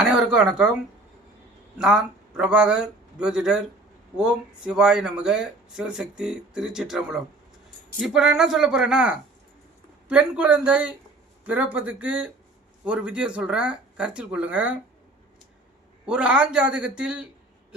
அனைவருக்கும் வணக்கம். நான் பிரபாகர் ஜோதிடர். ஓம் சிவாய நமக. சிவசக்தி திருச்சிற்றம்பலம். இப்போ நான் என்ன சொல்ல போகிறேன்னா, பெண் குழந்தை பிறப்பதுக்கு ஒரு விதியை சொல்கிறேன், கருத்தில் கொள்ளுங்கள். ஒரு ஆண் ஜாதகத்தில்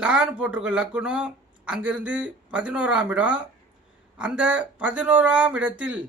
லான் போட்டிருக்க லக்குனம், அங்கிருந்து 11ஆம் இடம். அந்த 11ஆம் இடத்தில்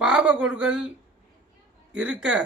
பாவகோள்கள் இருக்க,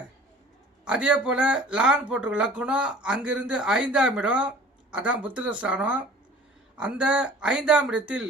அதே போல் லான் போட்டிருக்க லக்குனம் அங்கிருந்து 5ஆம் இடம், அதான் புத்திரஸ்தானம். அந்த 5ஆம் இடத்தில்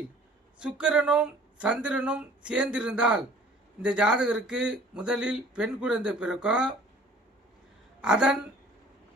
சுக்கிரனும் சந்திரனும் சேர்ந்திருந்தால் இந்த ஜாதகருக்கு முதலில் பெண் குழந்தை பிறக்கும்.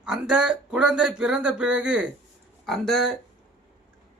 அந்த குழந்தை பிறந்த பிறகு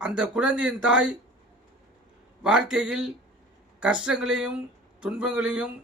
அந்த குழந்தையின் தாய் வாழ்க்கையில் கஷ்டங்களையும் துன்பங்களையும்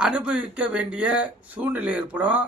அனுபவிக்க வேண்டிய சூழ்நிலை ஏற்படும்,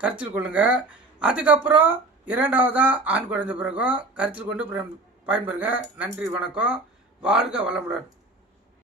கருத்தில் கொள்ளுங்கள். அதுக்கப்புறம் இரண்டாவதாக ஆண் குழந்தை பிறகும், கருத்தில் கொண்டு பயன்பெறுங்க. நன்றி, வணக்கம், வாழ்க வளமுடன்.